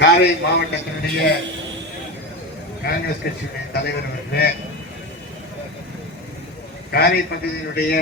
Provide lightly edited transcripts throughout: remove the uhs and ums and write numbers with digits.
காரை மாவட்டத்தினுடைய காங்கிரஸ் கட்சியுடைய தலைவர் அவர்களே, காரை பகுதியினுடைய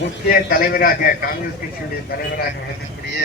முக்கிய தலைவராக காங்கிரஸ் கட்சியுடைய தலைவராக விளங்கக்கூடிய,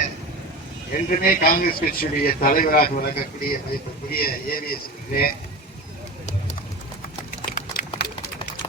என்றுமே காங்கிரஸ் கட்சியுடைய தலைவராக விளங்கக்கூடிய மதிப்புக்குரிய ஏவிஎஸ் அவர்களே,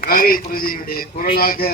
காரை பகுதியினுடைய குரலாக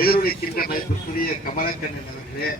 எதிரொலிக்கின்ற மதிப்புக்குரிய கமலக்கண்ணன் அவர்களே,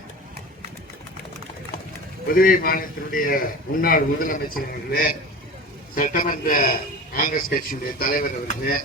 புதுவை மாநிலத்தினுடைய முன்னாள் முதலமைச்சர் அவர்களே, சட்டமன்ற காங்கிரஸ் கட்சியுடைய தலைவர் அவர்களே,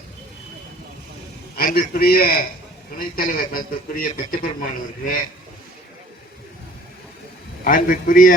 அன்பிற்குரிய துணைத் தலைவர் மதிப்புக்குரிய பெற்றபெருமான் அவர்களே, அன்பிற்குரிய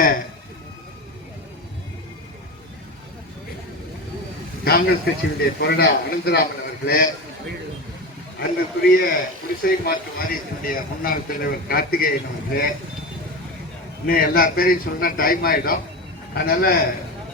காங்கிரஸ் கட்சியினுடைய கொறடா அனந்தராமன் அவர்களே, அன்புக்குரிய குடிசை மாற்று வாரியத்தினுடைய முன்னாள் தலைவர் கார்த்திகேயன் அவர்களே, இன்னும் எல்லா பேரையும் சொன்னா டைம் ஆயிடும், அதனால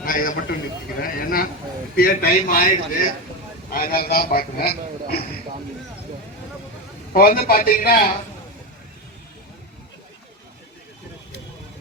நான் இதை மட்டும் நிறுத்திக்கிறேன். ஏன்னா இப்பயே டைம் ஆயிடுது, அதனாலதான் பாக்குறேன். இப்ப வந்து பாத்தீங்கன்னா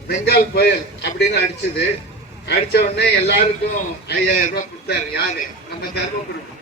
பெங்கால் புயல் அப்படின்னு அடிச்ச உடனே எல்லாருக்கும் 5000 ரூபாய் கொடுத்தாரு. யாரு? நம்ம தர்மபுரம்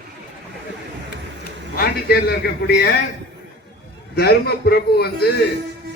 பாண்டிச்சேரியில் இருக்கக்கூடிய தர்ம பிரபு வந்து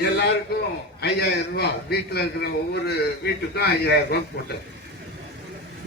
எல்லாருக்கும் 5000 ரூபாய், வீட்டுல இருக்கிற ஒவ்வொரு வீட்டுக்கும் 5000 ரூபாய் போட்டார்.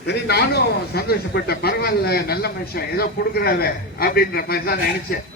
சரி, நானும் சந்தோஷப்பட்டேன். பரவாயில்ல, நல்ல மனுஷன், ஏதோ கொடுக்குறாரு அப்படின்ற மாதிரி தான் நினைச்சேன்.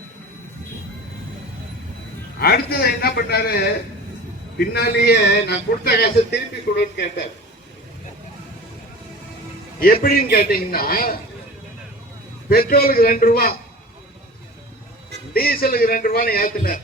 அடுத்தது என்ன பண்ணாரு, பின்னாலேயே நான் கொடுத்த காசை திருப்பி கொடுன்னு கேட்டார். எப்படின்னு கேட்டீங்கன்னா, பெட்ரோலுக்கு 2 ரூபா, டீசலுக்கு 2 ரூபான்னு ஏத்தினார்.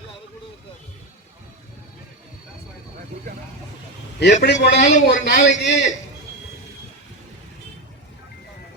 எப்படி போனாலும் ஒரு நாளைக்கு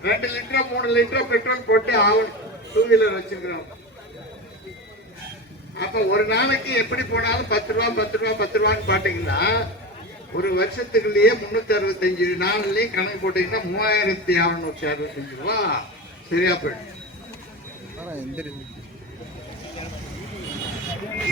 2 லிட்டரோ 3 லிட்டரோ பெட்ரோல் போட்டு ஆகணும். 2 வீலர் வச்சிருக்கிறோம். அப்ப ஒரு நாளைக்கு எப்படி போனாலும் 10 ரூபா 10 ரூபா 10 ரூபான்னு பாத்தீங்கன்னா, ஒரு வருஷத்துக்குள்ளேயே 365 நாள்லயும் கணக்கு போட்டீங்கன்னா 3665 ரூபா சரியா போயிடும்.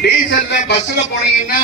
டீசல்ல பஸ்ல போனீங்கன்னா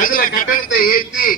அதுல கட்டணத்தை ஏற்றி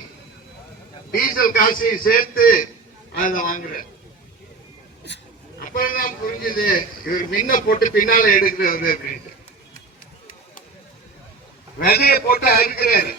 டீசல் காசையும் சேர்த்து அதுல வாங்குற. அப்பதான் புரிஞ்சது இவர் மின்ன போட்டு பின்னால எடுக்கிறவரு அப்படின்ட்டு. விதைய போட்டு அறுக்கிறாரு,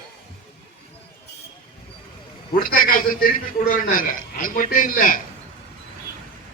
கொடுத்த காசை திருப்பி கொடுன்னாரு. அது மட்டும் இல்ல,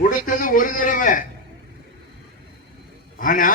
கொடுத்தது ஒரு தடவை, ஆனா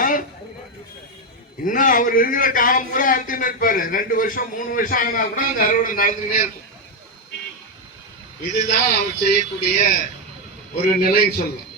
இன்னும் அவர் இருக்கிற காலம் பூரா அறுத்துன்னு இருப்பாரு. 2 வருஷம் 3 வருஷம் ஆனா கூட அந்த அறுவடை நடந்துட்டே இருக்கும். இதுதான் அவர் செய்யக்கூடிய ஒரு நிலை சொல்லலாம்.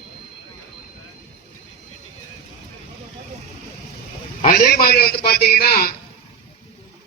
அதே மாதிரி வந்து பாத்தீங்கன்னா,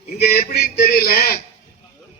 இங்க எப்படின்னு தெரியல,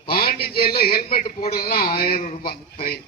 பாண்டிச்சேரியில ஹெல்மெட் போடலாம் 1000 ரூபாய் ஃபைன்,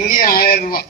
இங்கே 1000 ரூபாய்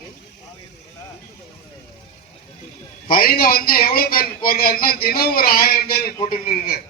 ஃபைனை வந்து எவ்வளவு பேர் போடுறாருன்னா, தினம் ஒரு 1000 பேர் போட்டுட்டு இருக்காரு.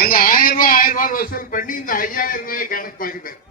அந்த 1000 ரூபாய் வசூல் பண்ணி இந்த 5000 ரூபாய் கணக்கு பார்க்கிறார்.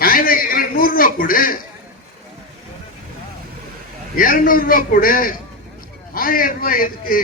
100 ரூபாய் கொடு, 200 ரூபாய் கொடு, 1000 ரூபாய் எதுக்கு?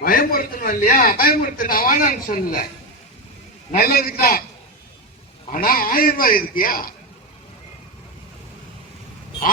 பயமுறுத்தணும் இல்லையா? பயமுறுத்தணும், அவனான்னு சொல்லல, நல்லதுக்குதான். ஆனா 1000 ரூபாய் இருக்கியா?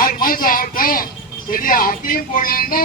6 மாசம் ஆகட்டும், சரியா? அப்பயும் போடலன்னா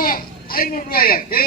500 ரூபாயாக்கு,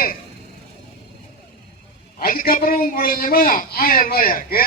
அதுக்கப்புறமும் போடலமா 1000 ரூபாயாக்கு.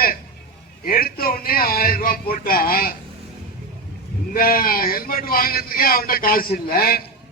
எடுத்த உடனே 1000 ரூபாய் போட்டா இந்த ஹெல்மெட் வாங்கறதுக்கே அவன்கிட்ட காசு இல்ல,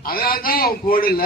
அதனாலதான் அவன் போடல.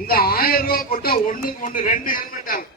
இந்த 1000 ரூபாய் போட்டா ஒண்ணுக்கு 2 ஹெல்மெட் ஆகும்.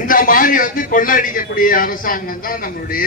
இந்த மாதிரி வந்து கொள்ளடிக்கக்கூடிய அரசாங்கம் தான் நம்மளுடைய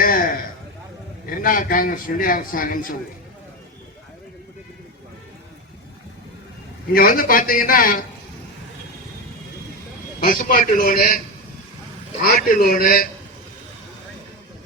என்ன காங்கிரஸ் அரசாங்கம் சொல்லு. இங்க வந்து பாத்தீங்கன்னா, பசுமாட்டு லோனு, ஆட்டு லோனு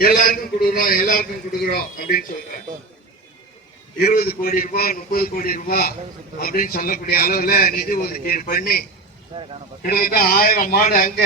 எல்லாருக்கும் கொடுக்குறோம் அப்படின்னு சொல்றாங்க. 20 கோடி ரூபாய் 30 கோடி ரூபாய் அப்படின்னு சொல்லக்கூடிய அளவுல நிதி ஒதுக்கீடு பண்ணி கிட்டத்தட்ட 1000 மாடு அங்க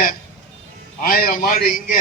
1000 மாடு இங்க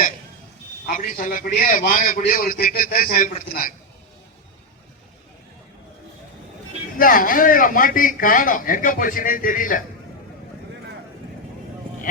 அப்படின்னு சொல்லக்கூடிய வாங்கக்கூடிய ஒரு திட்டத்தை செயல்படுத்தினாங்க. இந்த 1000 மாட்டையும் காணோம், எங்க போச்சுன்னே தெரியல.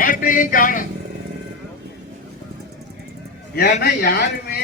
ஆட்டையும் காணும். ஏன்னா யாருமே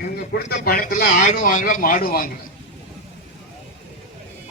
இவங்க கொடுத்த பணத்துல ஆடும் வாங்கல, மாடும் வாங்கல.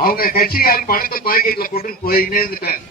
அவங்க கட்சிக்காரர் பணத்தை பாக்கெட்ல போட்டு போயின்னே இருந்துட்டாங்க.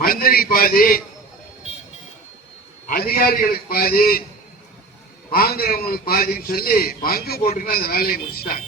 மந்திரி பாதி, அதிகாரிகளுக்கு பாதி, வாங்குறவங்களுக்கு பாதின்னு சொல்லி பங்கு போட்டுன்னு அந்த வேலையை முடிச்சிட்டாங்க.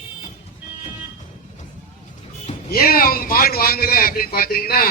ஏன் அவங்க மாடு வாங்கல அப்படின்னு பாத்தீங்கன்னா,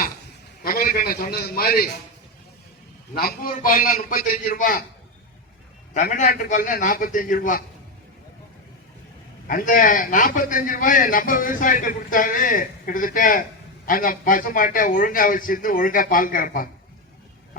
கமலக்கண்ணன் சொன்னது மாதிரி நம்ம ஊர் பால்னா 35 ரூபாய், தமிழ்நாட்டு பால்னா 45 ரூபாய். அந்த 45 ரூபாய் நம்ம விவசாயிட்ட கொடுத்தாவே கிட்டத்தட்ட அந்த பசுமாட்டை ஒழுங்கா வச்சிருந்து ஒழுங்கா பால் கறப்பாங்க.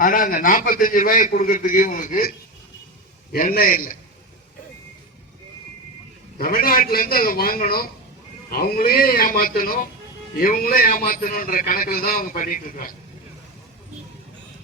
ஆனா அந்த 45 ரூபாயை கொடுக்கறதுக்கு உங்களுக்கு எண்ணெய் இல்லை. தமிழ்நாட்டில இருந்து அதை வாங்கணும், அவங்களே ஏமாத்தணும், இவங்களே ஏமாத்தணும்ன்ற கணக்கில் தான் அவங்க பண்ணிட்டு இருக்காங்க.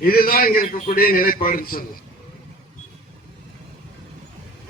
இதுதான் இங்க இருக்கக்கூடிய நிலைப்பாடுன்னு சொல்லலாம்.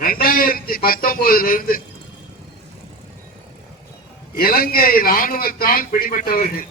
2019 இருந்து இலங்கை ராணுவத்தால் பிடிபட்டவர்கள்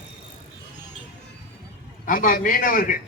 நம்ம மீனவர்கள்,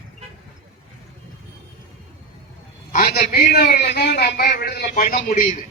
அந்த மீனவர்களை தான் நம்ம விடுதலை பண்ண முடியுது.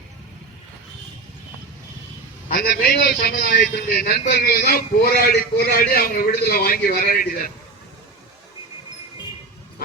அந்த மீனவர் சமுதாயத்தினுடைய நண்பர்களை தான் போராடி போராடி அவங்க விடுதலை வாங்கி வர வேண்டியது.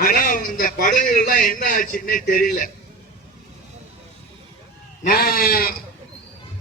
ஆனா இந்த படகுகள்லாம் என்ன ஆச்சுன்னே தெரியல. நான்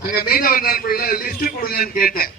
அங்க மீனவர் நண்பர்கள் லிஸ்ட் கொடுங்கன்னு கேட்டேன்.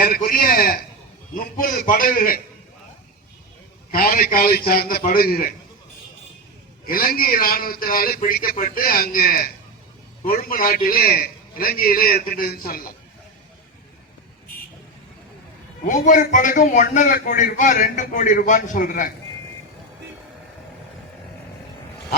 ஏறக்குரிய 30 படகுகள், காரைக்காலை சார்ந்த படகுகள் இலங்கை ராணுவத்தினாலே பிடிக்கப்பட்டு அங்க கொழும்பு நாட்டிலே இலங்கையிலே இருக்கின்றதுன்னு சொல்லலாம். ஒவ்வொரு படகும் 1.5 கோடி ரூபாய் 2 கோடி ரூபான்னு சொல்றாங்க.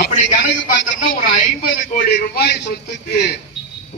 அப்படி கணக்கு பார்த்தோம்னா ஒரு 50 கோடி ரூபாய் சொத்துக்கு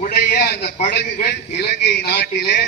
உடைய அந்த படகுகள் இலங்கை நாட்டிலே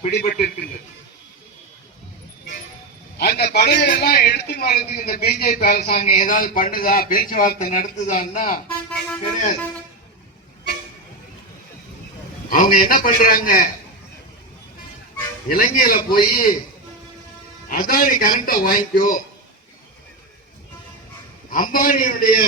பிடிபட்டு இருக்கின்றது. அந்த படகுகள் எல்லாம் எடுத்துன்னு வர்றதுக்கு இந்த பிஜேபி அரசாங்கம் ஏதாவது பண்ணுதா, பேச்சுவார்த்தை நடத்துதான்னா கிடையாது. அவங்க என்ன பண்றாங்க, இலங்கையில போய் அதானி கரண்ட வாங்கிக்கோ, அம்பானியுடைய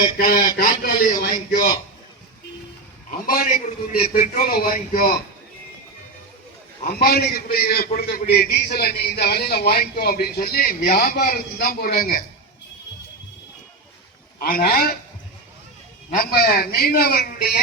காற்றாலையை வாங்கிக்கோ, அம்பானி கொடுக்கக்கூடிய பெட்ரோலை வாங்கிக்கோ, அம்பானிக்கு கொடுக்கக்கூடிய டீசலை நீ இந்த விலையில வாங்கிக்கோ அப்படின்னு சொல்லி வியாபாரத்துக்கு தான் போறாங்க. ஆனா நம்ம மீனவர்களுடைய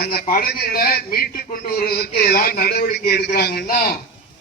அந்த படகுகளை மீட்டு கொண்டு வருவதற்கு ஏதாவது நடவடிக்கை எடுக்கிறாங்கன்னா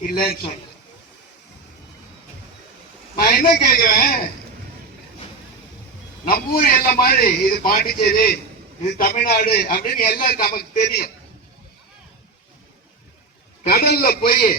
இல்லைன்னு சொல்ல. நான் என்ன கேட்கிறேன், நம்ம ஊர் எல்லாம் மாதிரி இது பாண்டிச்சேரி, இது தமிழ்நாடு அப்படின்னு எல்லாம் நமக்கு தெரியும். கடல்ல போய்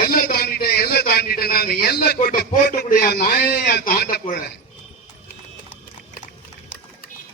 எல்லை தாண்டிட்டேன் நான் எல்லை கோட்டை போட்டுக்கூடிய நாயா தாண்ட போற.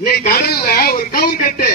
நீ கடல்ல ஒரு கவுரு கட்டு,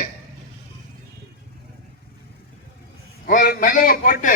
ஒரு மெதவை போட்டு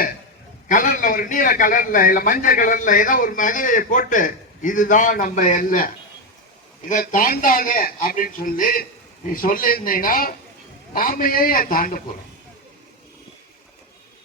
கலர்ல, ஒரு நீல கலர்ல இல்ல மஞ்சள் கலர்ல ஏதோ ஒரு மெதவையை போட்டு இதுதான் நம்ம எல்லை, இதை தாண்டாத அப்படின்னு சொல்லி நீ சொல்லியிருந்தீங்கன்னா நாம ஏன் தாண்ட போறோம்?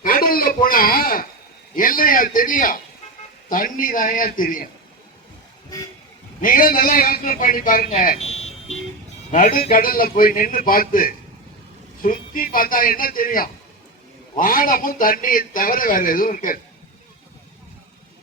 கடல்ல போனா எல்லையா தெரியும், தண்ணி தாயா தெரியும். நீங்க நல்லா யோசனை பண்ணி பாருங்க. நடு கடல்ல போய் நின்று பார்த்து சுத்தி பார்த்தா என்ன தெரியும்? வானமும் தண்ணியை தவிர வேற எதுவும் இருக்காது.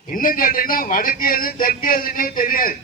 இன்னும் கேட்டீங்கன்னா வடக்கு எது தெற்கு எதுன்னே தெரியாது,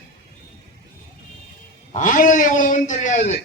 ஆழம் எவ்வளவுன்னு தெரியாது,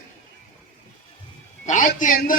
காத்து எந்த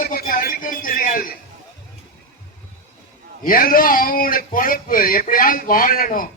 பக்கம் அடிக்கும்னு தெரியாது. ஏதோ அவங்களுடைய பொழப்பு எப்படியாவது வாழணும்,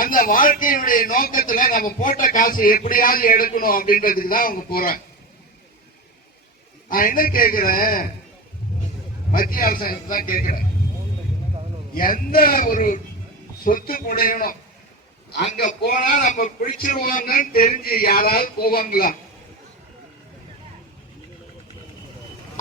அந்த வாழ்க்கையினுடைய நோக்கத்துல நம்ம போட்ட காசு எப்படியாவது எடுக்கணும் அப்படின்றதுக்கு தான் அவங்க போறாங்க. நான் என்ன கேட்கிறேன், மத்திய அரசாங்கத்தை தான் கேட்கிறேன், எந்த ஒரு சொத்து குடையணும் அங்க போனா நம்ம பிடிச்சிருவாங்கன்னு தெரிஞ்சு யாராவது போவாங்களா?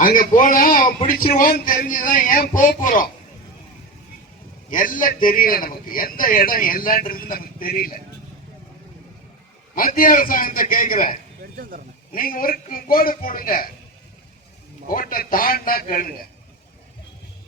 அங்க போனா அவன் பிடிச்சிருவான்னு தெரிஞ்சுதான் ஏன் போறோம்? எல்லாம் தெரியல நமக்கு, எந்த இடம் எல்லான்றது நமக்கு தெரியல. மத்திய அரசாங்கத்தை கேட்கிற, நீங்க ஒரு கோடு போடுங்க, கோட்டை தாண்டா கேளுங்க.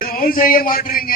எதுவும் செய்ய மாட்டீங்க,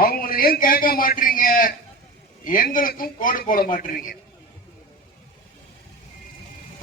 அவங்களையும் கேட்க மாட்டீங்க, எங்களுக்கும் கோடு போட மாட்டீங்க.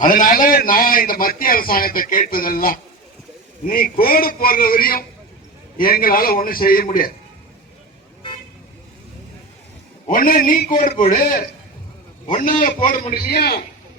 அதனால நான் இந்த மத்திய அரசாங்கத்தை கேட்பதெல்லாம், நீ கோடு போடுற வரையும் எங்களால ஒண்ணும் செய்ய முடியாது. ஒண்ணு நீ கோடு போடு, ஒன்னால போட முடியலையா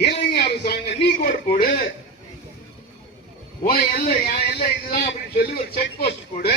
இளைஞர் அரசாங்கம் நீ கோடு போடு, உன் எல்லை என் எல்லை இதுதான் அப்படின்னு சொல்லி ஒரு செக் போஸ்ட் போடு.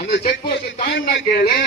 அந்த செக் போஸ்ட் தாண்டா கேளு.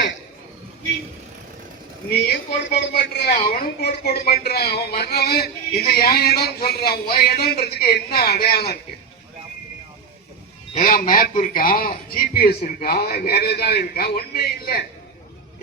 நீயும் போடு போட மாட்ட, அவனும் போடு போட மாட்டான். அவன் வர்றவன் இது என் இடம் சொல்றான். உன் இடம்ன்றதுக்கு என்ன அடையாளம் இருக்கு? ஏதாவது மேப் இருக்கா, ஜிபிஎஸ் இருக்கா, வேற ஏதாவது இருக்கா? ஒண்ணுமே இல்லை.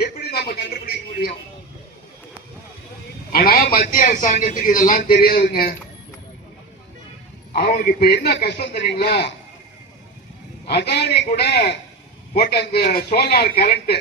எப்படி நம்ம கண்டுபிடிக்க முடியும்? ஆனா மத்திய அரசாங்கத்துக்கு இதெல்லாம் தெரியாதுங்க. அவனுக்கு இப்ப என்ன கஷ்டம் தெரியுங்களா? அதானி கூட போட்ட அந்த சோலார் கரண்ட்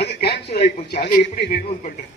அது கேன்சல் ஆகி போச்சு. அதை எப்படி ரெனியூல் பண்றது?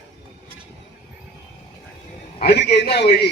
அதுக்கு என்ன வழி?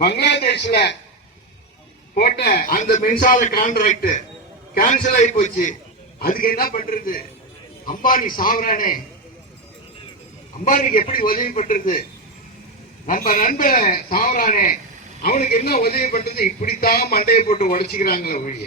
பங்களாதேஷ்ல போட்ட அந்த மின்சார கான்ட்ராக்ட் கேன்சல் ஆகி போச்சு. அதுக்கு என்ன பண்றது? அம்பானி சாவரானே, அம்பானிக்கு எப்படி உதவி பண்றது? நம்ம நண்பன் சாவரானே, அவனுக்கு என்ன உதவி பண்றது? இப்படித்தான் மண்டையை போட்டு உடைச்சுக்கிறாங்களே ஒழிய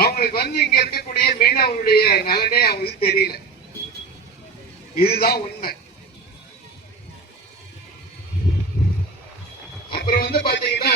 அவங்களுக்கு இங்க இருக்கக்கூடிய மீனவருடைய நலனே அவங்களுக்கு தெரியல. இதுதான் உண்மை. அப்புறம் பாத்தீங்கன்னா,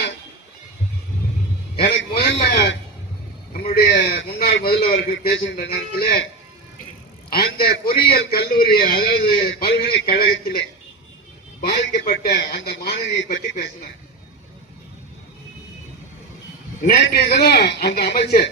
எனக்கு முதல்ல நம்முடைய முன்னாள் முதல்வர்கள் பேசுகின்ற நேரத்தில் அந்த பொறியியல் கல்லூரி, அதாவது பல்கலைக்கழகத்திலே பாதிக்கப்பட்ட அந்த மாணவியை பற்றி பேசினார். நேற்றைய தினம் அந்த அமைச்சர்,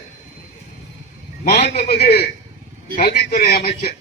மாண்புமிகு கல்வித்துறை அமைச்சர்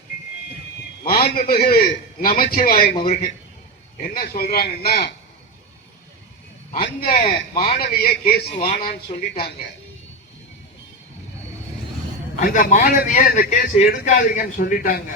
மாண்புமிகு நமச்சிவாயம் அவர்கள் என்ன சொல்றாங்கன்னா, அந்த மாணவியை கேஸ் வானான்னு சொல்லிட்டாங்க. அந்த மாணவியை இந்த கேஸ் எடுக்காதீங்கன்னு சொல்லிட்டாங்க.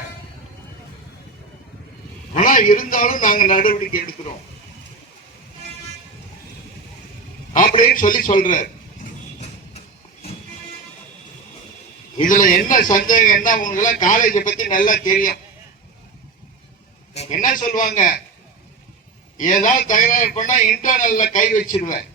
ஆனா இருந்தாலும் நாங்க நடவடிக்கை எடுக்கிறோம் அப்படின்னு சொல்றாரு. இதுல என்ன சந்தேகம்? என்ன உங்களுக்கு காலேஜை பத்தி நல்லா தெரியும். என்ன சொல்லுவாங்க? ஏதாவது தகராறு பண்ணா இன்டர்னல்ல கை வச்சிருவேன்,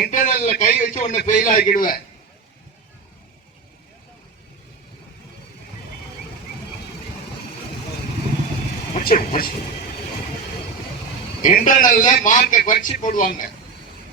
இன்டர்னல்ல கை வச்சு ஒன்னு ஃபெயில் ஆக்கிடுவேன். இன்டர்னல்ல மார்க்கை குறைச்சி போடுவாங்க,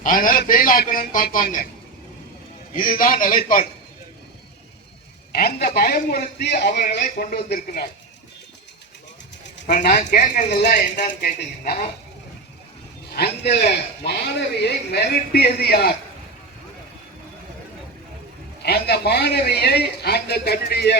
அதனால ஃபெயில் ஆக்கணும்னு பார்ப்பாங்க. இதுதான் நிலைப்பாடு. அந்த பயமுறுத்தி அவர்களை கொண்டு வந்திருக்கிறார். நான் கேட்கறதெல்லாம் என்னன்னு கேட்டீங்கன்னா, அந்த மாணவியை மிரட்டியது யார்? அந்த மாணவியை அந்த தன்னுடைய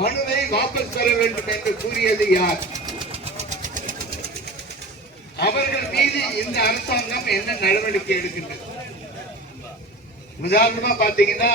மனுவை வாபஸ் பெற வேண்டும் என்று கூறியது யார்? அவர்கள் மீது இந்த அரசாங்கம் என்ன நடவடிக்கை எடுக்கின்றது? உதாரணமா பாத்தீங்கன்னா,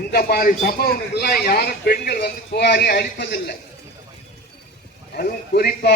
இந்த மாதிரி சம்பவங்களுக்கெல்லாம் யாரும் பெண்கள் புகாரை அளிப்பதில்லை. அதுவும் குறிப்பா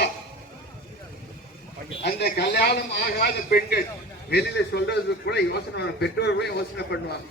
அந்த கல்யாணம் ஆகாத பெண்கள் வெளியில சொல்றது கூட யோசனை, பெற்றோர்களும் யோசனை பண்ணுவாங்க.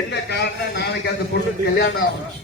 என்ன காரணம்? நாளைக்கு அந்த பொண்ணுக்கு கல்யாணம் ஆகணும்,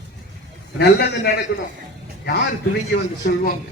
நல்லது நடக்கணும், யார் துணிஞ்சு சொல்லுவாங்க?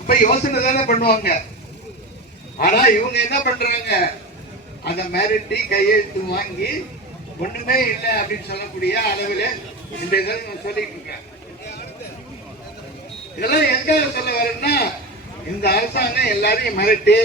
அப்ப யோசனை தானே பண்ணுவாங்க. ஆனா இவங்க என்ன பண்றாங்க? அந்த மிரட்டி கையெழுத்து வாங்கி ஒண்ணுமே இல்லை அப்படின்னு சொல்லக்கூடிய அளவில் இந்த இதை சொல்லிட்டு இருக்காங்க. இதெல்லாம் எங்க சொல்ல வரேன்னா, இந்த அரசாங்கம் எல்லாரையும் மிரட்டி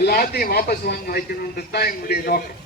எல்லாத்தையும் வாபஸ் வாங்க வைக்கணும்ன்றது தான் எங்களுடைய நோக்கம்.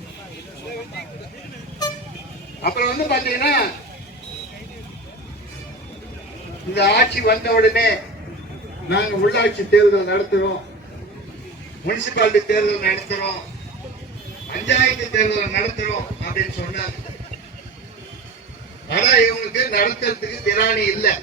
அப்புறம் பாத்தீங்கன்னா, இந்த ஆட்சி வந்த உடனே நாங்க உள்ளாட்சி தேர்தல் நடத்துறோம், முனிசிபாலிட்டி தேர்தல் நடத்துறோம், பஞ்சாயத்து தேர்தல் நடத்துறோம் அப்படின்னு சொன்னாங்க. ஆனா இவங்களுக்கு நடத்துறதுக்கு திராணி இல்லை,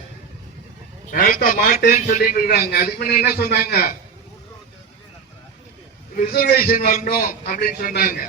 நடத்த மாட்டேன்னு சொல்லிட்டு இருக்காங்க. அதுக்கு முன்ன என்ன சொன்னாங்க? ரிசர்வேஷன் வரணும் அப்படின்னு சொன்னாங்க,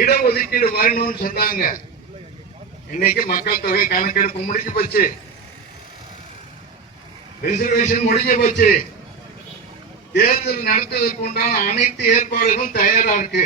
இடஒதுக்கீடு வரணும்னு சொன்னாங்க. இன்னைக்கு மக்கள் தொகை கணக்கெடுப்பு முடிஞ்சு போச்சு, ரிசர்வேஷன் முடிஞ்சு போச்சு. தேர்தல் நடத்துவதற்கு உண்டான அனைத்து ஏற்பாடுகளும் தயாரா இருக்கு.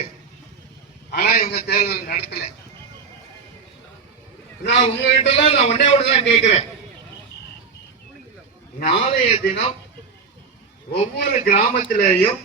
ஆனா இவங்க தேர்தல் நடத்தல. நான் உங்ககிட்ட நான் ஒன்னே ஒண்ணுதான் கேட்கிறேன். நாளைய தினம் ஒவ்வொரு கிராமத்திலேயும்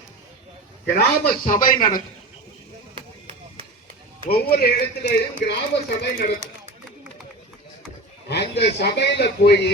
கிராம சபை நடக்கும். ஒவ்வொரு இடத்திலேயும் கிராம சபை நடக்கும். அந்த சபையில போய்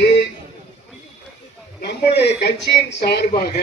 நம்முடைய கட்சியின் சார்பாக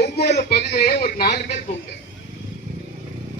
ஒவ்வொரு பகுதியிலையும் ஒரு 4 பேர் போங்க.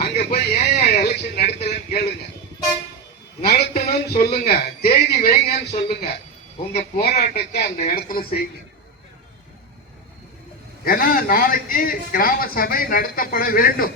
அங்க போய் ஏன் எலெக்ஷன் நடத்தலன்னு கேளுங்க. நடத்தணும்னு சொல்லுங்க, தேதி வைங்கன்னு சொல்லுங்க. உங்க போராட்டத்தை அந்த இடத்துல செய்யுங்க. ஏன்னா நாளைக்கு கிராம சபை நடத்தப்பட வேண்டும்.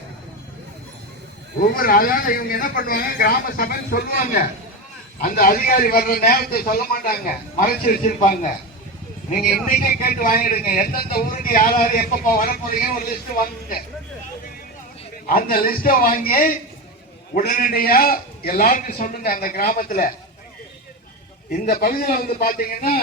ஒவ்வொரு அதாவது இவங்க என்ன பண்ணுவாங்க, கிராம சபைன்னு சொல்லுவாங்க. அந்த அதிகாரி வர்ற நேரத்தை சொல்ல மாட்டாங்க, மறைச்சு வச்சிருப்பாங்க. நீங்க இன்னைக்கே கேட்டு வாங்கிடுங்க. எந்தெந்த ஊருக்கு யார் யாரு எப்பப்ப வர போறீங்க ஒரு லிஸ்ட் வாங்குங்க. அந்த லிஸ்ட வாங்கி உடனடியா எல்லாருக்கும் சொல்லுங்க. அந்த கிராமத்துல இந்த பகுதியில வந்து பாத்தீங்கன்னா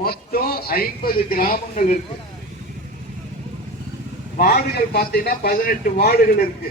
மொத்தம் 50 கிராமங்கள் இருக்கு. வார்டுகள் பாத்தீங்கன்னா 18 வார்டுகள் இருக்கு.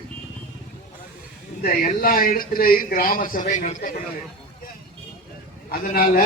இந்த எல்லா இடத்திலேயும் கிராம சபை நடத்தப்பட வேண்டும். அதனால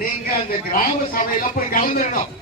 நீங்க அந்த கிராம சபையில போய் கலந்துடணும்.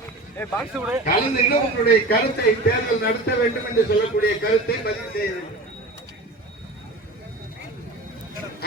கலந்துக்கிட்டு உங்களுடைய கருத்தை, தேர்தல் நடத்த வேண்டும் என்று சொல்லக்கூடிய கருத்தை பதிவு செய்ய வேண்டும்.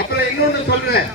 அப்புறம் இன்னொன்னு சொல்றேன்,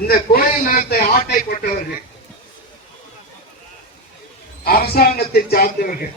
இந்த கோயில் நிலத்தை ஆட்டை போட்டவர்கள் அரசாங்கத்தை சார்ந்தவர்கள்,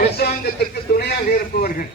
அரசாங்கத்திற்கு துணையாக இருப்பவர்கள்,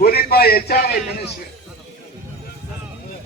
குறிப்பா HRI மினிஸ்டர்,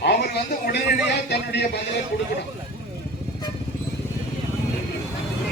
அவர் வந்து உடனடியாக தன்னுடைய பதிலை கொடுக்கணும்.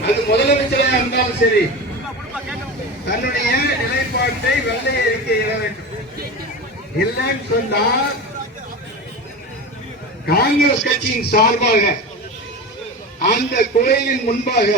அது முதலமைச்சராக இருந்தாலும் சரி, தன்னுடைய நிலைப்பாட்டை வெள்ளை அறிக்கையிட வேண்டும். இல்லைன்னு சொன்னா காங்கிரஸ் கட்சியின் சார்பாக அந்த கோயிலின் முன்பாக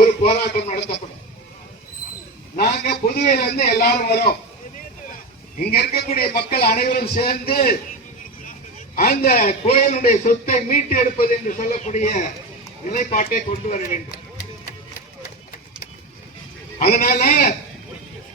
ஒரு போராட்டம் நடத்தப்படும். நாங்க புதுவையில இருந்து எல்லாரும் வரோம். இங்க இருக்கக்கூடிய மக்கள் அனைவரும் சேர்ந்து அந்த கோயிலுடைய சொத்தை மீட்டு எடுப்பது என்று சொல்லக்கூடிய நிலைப்பாட்டை கொண்டு வர வேண்டும். அதனால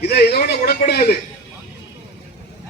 இதோட விடக்கூடாது.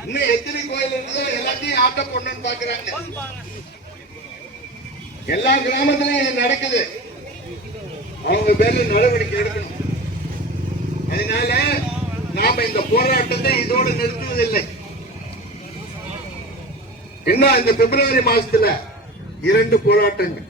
இன்னும் எத்தனை கோயில் இருந்ததோ எல்லாத்தையும் ஆட்ட போடணும்னு பாக்குறாங்க. எல்லா கிராமத்திலும் இது நடக்குது. அவங்க பேர்ல நடவடிக்கை எடுக்கணும். அதனால நாம இந்த போராட்டத்தை இதோடு நிறுத்துவதில்லை. இன்னும் இந்த பிப்ரவரி மாசத்துல 2 போராட்டங்கள்,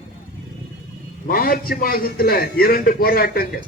மார்ச் மாசத்துல 2 போராட்டங்கள்,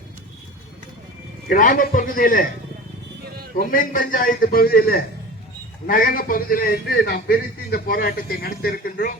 கிராம பகுதியில கொம்மின் பஞ்சாயத்து பகுதியில, நகர பகுதியில என்று நாம் பிரித்து இந்த போராட்டத்தை நடத்த இருக்கின்றோம்.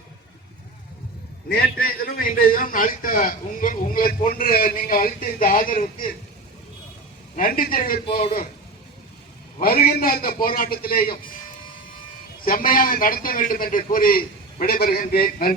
நேற்றைய தினம் இன்றைய தினம் அளித்த உங்களை போன்று நீங்க அளித்த இந்த ஆதரவுக்கு நன்றி தெரிவிப்போடு வருகின்ற அந்த போராட்டத்திலேயும் செம்மையாக நடத்த வேண்டும் என்று கூறி விடைபெறுகின்றேன். நன்றி.